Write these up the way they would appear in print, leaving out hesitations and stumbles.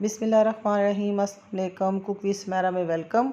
बिस्मिल्लाहिर्रहमानिर्रहीम, अस्सलाम वालेकुम। कुक विद सुमैरा में वेलकम।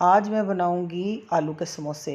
आज मैं बनाऊंगी आलू के समोसे।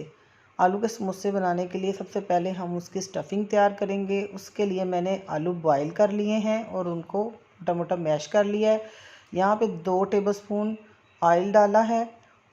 आलू के समोसे बनाने के लिए सबसे पहले हम उसकी स्टफ़िंग तैयार करेंगे। उसके लिए मैंने आलू बॉईल कर लिए हैं और उनको मोटा मोटा मैश कर लिया है। यहाँ पे 2 टेबलस्पून ऑयल डाला है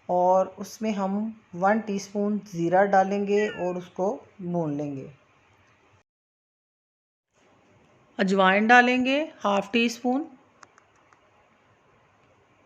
और उसमें हम 1 टीस्पून ज़ीरा डालेंगे और उसको भून लेंगे। अजवाइन डालेंगे हाफ़ टी स्पून,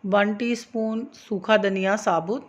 1 टीस्पून सूखा धनिया साबुत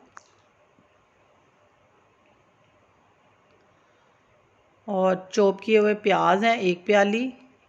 और चॉप किए हुए प्याज हैं 1 प्याली।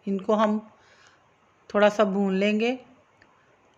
इनको हम थोड़ा सा भून लेंगे।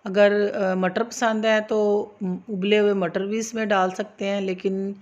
अगर मटर पसंद है तो उबले हुए मटर भी इसमें डाल सकते हैं, लेकिन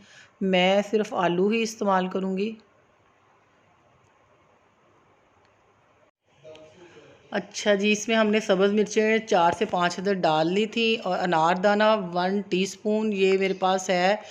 मैं सिर्फ आलू ही इस्तेमाल करूँगी। अच्छा जी, इसमें हमने सब्ज़ मिर्चें 4 से 5 अदद डाल ली थी और अनारदाना 1 टीस्पून, ये मेरे पास है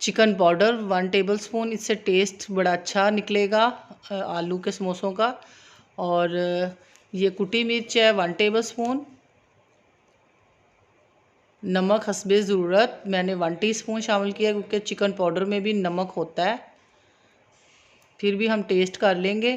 चिकन पाउडर 1 टेबलस्पून। इससे टेस्ट बड़ा अच्छा निकलेगा आलू के समोसों का। और ये कुटी मिर्च है 1 टेबलस्पून। नमक हस्बे ज़रूरत मैंने 1 टीस्पून शामिल किया क्योंकि चिकन पाउडर में भी नमक होता है, फिर भी हम टेस्ट कर लेंगे।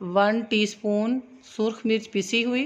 1 टीस्पून सुर्ख मिर्च पिसी हुई,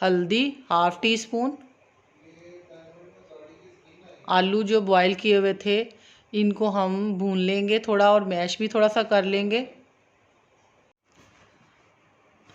हल्दी हाफ़ टी स्पून। आलू जो बॉईल किए हुए थे इनको हम भून लेंगे थोड़ा और मैश भी थोड़ा सा कर लेंगे।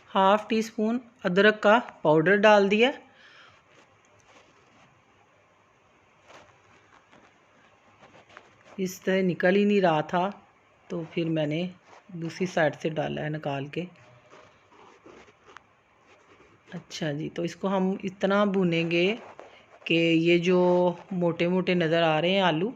हाफ़ टी स्पून अदरक का पाउडर डाल दिया। इस तरह निकल ही नहीं रहा था तो फिर मैंने दूसरी साइड से डाला है निकाल के। अच्छा जी, तो इसको हम इतना भूनेंगे कि ये जो मोटे मोटे नज़र आ रहे हैं आलू,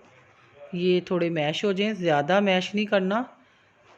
ये थोड़े मैश हो जाएं। ज़्यादा मैश नहीं करना।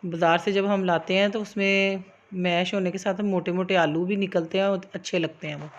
बाज़ार से जब हम लाते हैं तो उसमें मैश होने के साथ मोटे मोटे आलू भी निकलते हैं और अच्छे लगते हैं वो।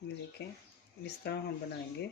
ये देखें, इस तरह हम बनाएंगे।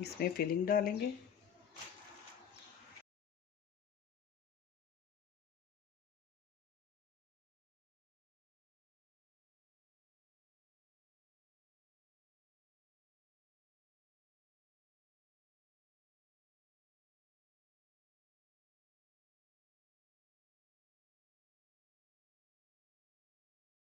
इसमें फिलिंग डालेंगे।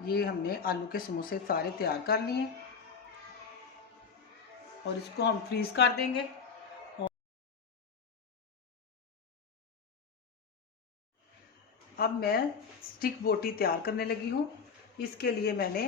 ये हमने आलू के समोसे सारे तैयार कर लिए और इसको हम फ्रीज़ कर देंगे। अब मैं स्टिक बोटी तैयार करने लगी हूँ। इसके लिए मैंने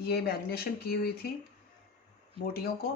ये मैरिनेशन की हुई थी बोटियों को,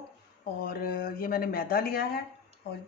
और ये मैंने मैदा लिया है और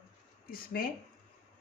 इसमें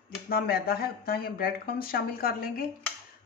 जितना मैदा है उतना ही हम ब्रेड क्रम्स शामिल कर लेंगे।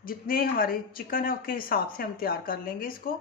जितने हमारे चिकन है उसके हिसाब से हम तैयार कर लेंगे इसको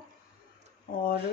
और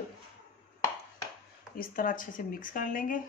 इस तरह अच्छे से मिक्स कर लेंगे।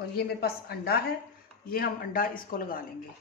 और ये मेरे पास अंडा है, ये हम अंडा इसको लगा लेंगे।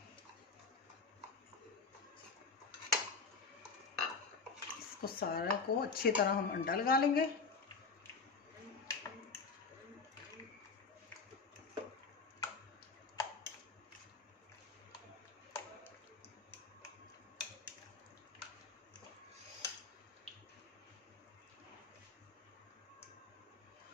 इसको सारा को अच्छी तरह हम अंडा लगा लेंगे।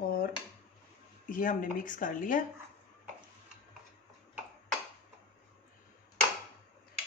और ये हमने मिक्स कर लिया।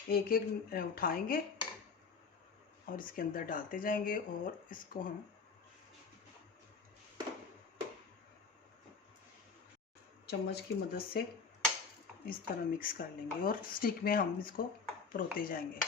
एक एक उठाएंगे और इसके अंदर डालते जाएंगे और इसको हम चम्मच की मदद से इस तरह मिक्स कर लेंगे और स्टिक में हम इसको परोते जाएंगे।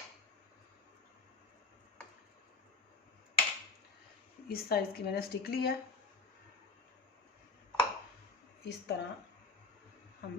इस साइज़ की मैंने स्टिक ली है। इस तरह हम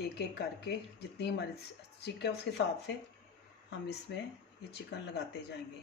एक एक करके जितनी हमारी स्टिक है उसके हिसाब से हम इसमें ये चिकन लगाते जाएंगे।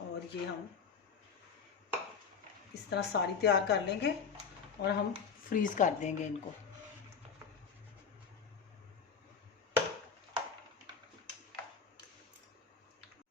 और ये हम इस तरह सारी तैयार कर लेंगे और हम फ्रीज़ कर देंगे इनको।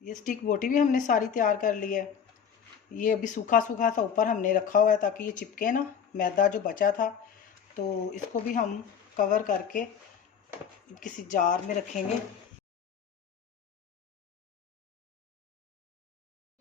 ये स्टिक बोटी भी हमने सारी तैयार कर ली है। ये अभी सूखा सूखा सा ऊपर हमने रखा हुआ है ताकि ये चिपके ना, मैदा जो बचा था। तो इसको भी हम कवर करके किसी जार में रखेंगे।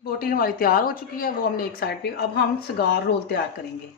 बोटी हमारी तैयार हो चुकी है, वो हमने एक साइड पे। अब हम सिगार रोल तैयार करेंगे।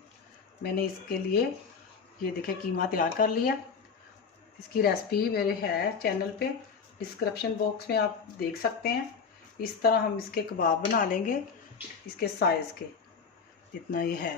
मैंने इसके लिए ये देखिए कीमा तैयार कर लिया। इसकी रेसिपी मेरे है चैनल पे, डिस्क्रिप्शन बॉक्स में आप देख सकते हैं। इस तरह हम इसके कबाब बना लेंगे, इसके साइज़ के जितना ये है।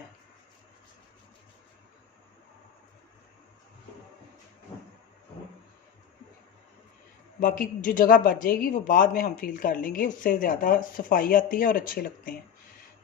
बाकी जो जगह बच जाएगी वो बाद में हम फील कर लेंगे, उससे ज़्यादा सफाई आती है और अच्छे लगते हैं।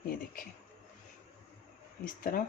ये देखें, इस तरह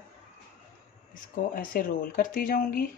इसको ऐसे रोल करती जाऊंगी।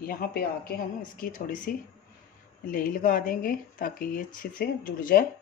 यहाँ पे आके हम इसकी थोड़ी सी लेई लगा देंगे ताकि ये अच्छे से जुड़ जाए।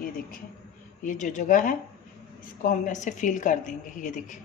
ये देखें, ये जो जगह है इसको हम ऐसे फील कर देंगे। ये देखें,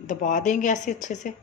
दबा देंगे ऐसे अच्छे से।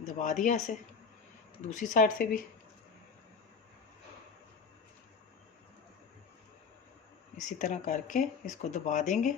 दबा दिया ऐसे, दूसरी साइड से भी इसी तरह करके इसको दबा देंगे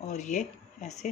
और ये ऐसे,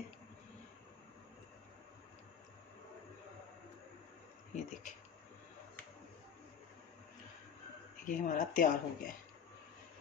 ये देखिए ये हमारा तैयार हो गया है।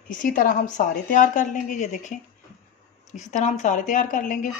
इसी तरह हम सारे तैयार कर लेंगे। ये देखें, इसी तरह हम सारे तैयार कर लेंगे।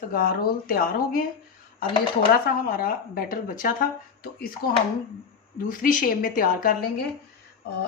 सिगार रोल तैयार हो गए। अब ये थोड़ा सा हमारा बैटर बचा था तो इसको हम दूसरी शेप में तैयार कर लेंगे।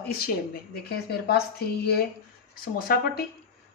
इस शेप में देखें, इस मेरे पास थी ये समोसा पट्टी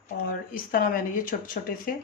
और इस तरह मैंने ये छोटे छोटे से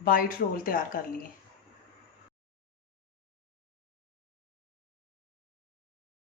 बाइट रोल तैयार कर लिए।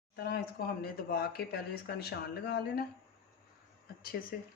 इस तरह इसको हमने दबा के पहले इसका निशान लगा लेना अच्छे से।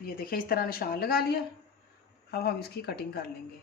ये देखिए, इस तरह निशान लगा लिया। अब हम इसकी कटिंग कर लेंगे।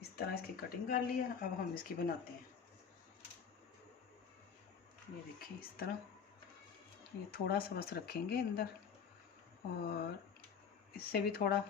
इस तरह इसकी कटिंग कर लिया। अब हम इसकी बनाते हैं। ये देखिए, इस तरह ये थोड़ा सा बस रखेंगे अंदर और इससे भी थोड़ा।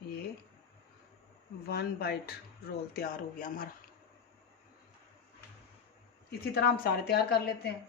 ये 1 बाइट रोल तैयार हो गया हमारा। इसी तरह हम सारे तैयार कर लेते हैं।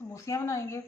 समोसियाँ बनाएंगे।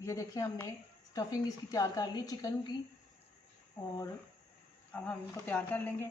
ये देखिए, हमने स्टफिंग इसकी तैयार कर ली चिकन की और अब हम इनको तैयार कर लेंगे।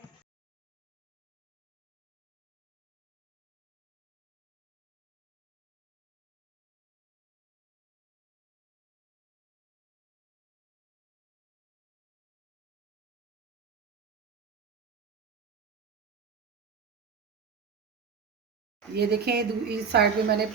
ये देखें, इस साइड पे मैंने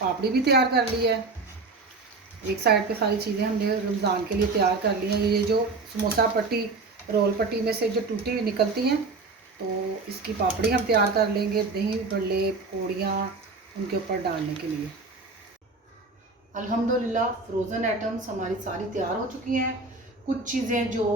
पापड़ी भी तैयार कर ली है। एक साइड पे सारी चीज़ें हमने रमज़ान के लिए तैयार कर ली हैं। ये जो समोसा पट्टी, रोल पट्टी में से जो टूटी हुई निकलती हैं तो इसकी पापड़ी हम तैयार कर लेंगे। दही बल्ले पकौड़ियाँ उनके ऊपर डालने के लिए। अल्हम्दुलिल्लाह फ्रोज़न आइटम्स हमारी सारी तैयार हो चुकी हैं। कुछ चीज़ें जो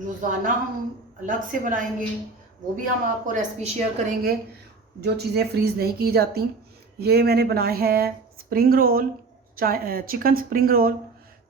रोज़ाना हम अलग से बनाएंगे वो भी हम आपको रेसिपी शेयर करेंगे, जो चीज़ें फ्रीज़ नहीं की जाती। ये मैंने बनाए हैं spring roll, chicken spring roll,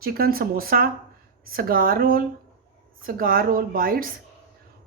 chicken samosa, cigar roll bites,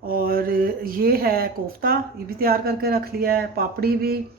और ये है कोफ्ता, ये भी तैयार करके रख लिया है। पापड़ी भी,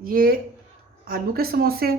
ये आलू के समोसे,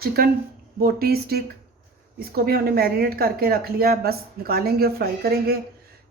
चिकन बोटी स्टिक, इसको भी हमने मैरिनेट करके रख लिया, बस निकालेंगे और फ्राई करेंगे।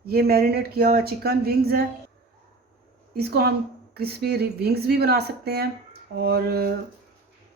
ये मैरिनेट किया हुआ चिकन विंग्स है, इसको हम क्रिस्पी विंग्स भी बना सकते हैं। और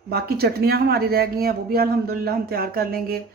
बाकी चटनियाँ हमारी रह गई हैं, वो भी अल्हम्दुलिल्लाह हम तैयार कर लेंगे।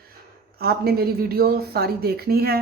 आपने मेरी वीडियो सारी देखनी है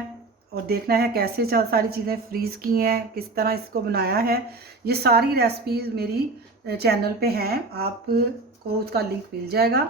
और देखना है कैसे सारी चीज़ें फ्रीज़ की हैं, किस तरह इसको बनाया है। ये सारी रेसिपीज़ मेरी चैनल पे हैं, आपको उसका लिंक मिल जाएगा।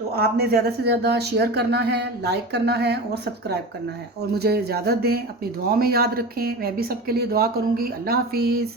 तो आपने ज़्यादा से ज़्यादा शेयर करना है, लाइक करना है और सब्सक्राइब करना है, और मुझे इजाज़त दें। अपनी दुआओं में याद रखें। मैं भी सबके लिए दुआ करूँगी। अल्लाह हाफिज़।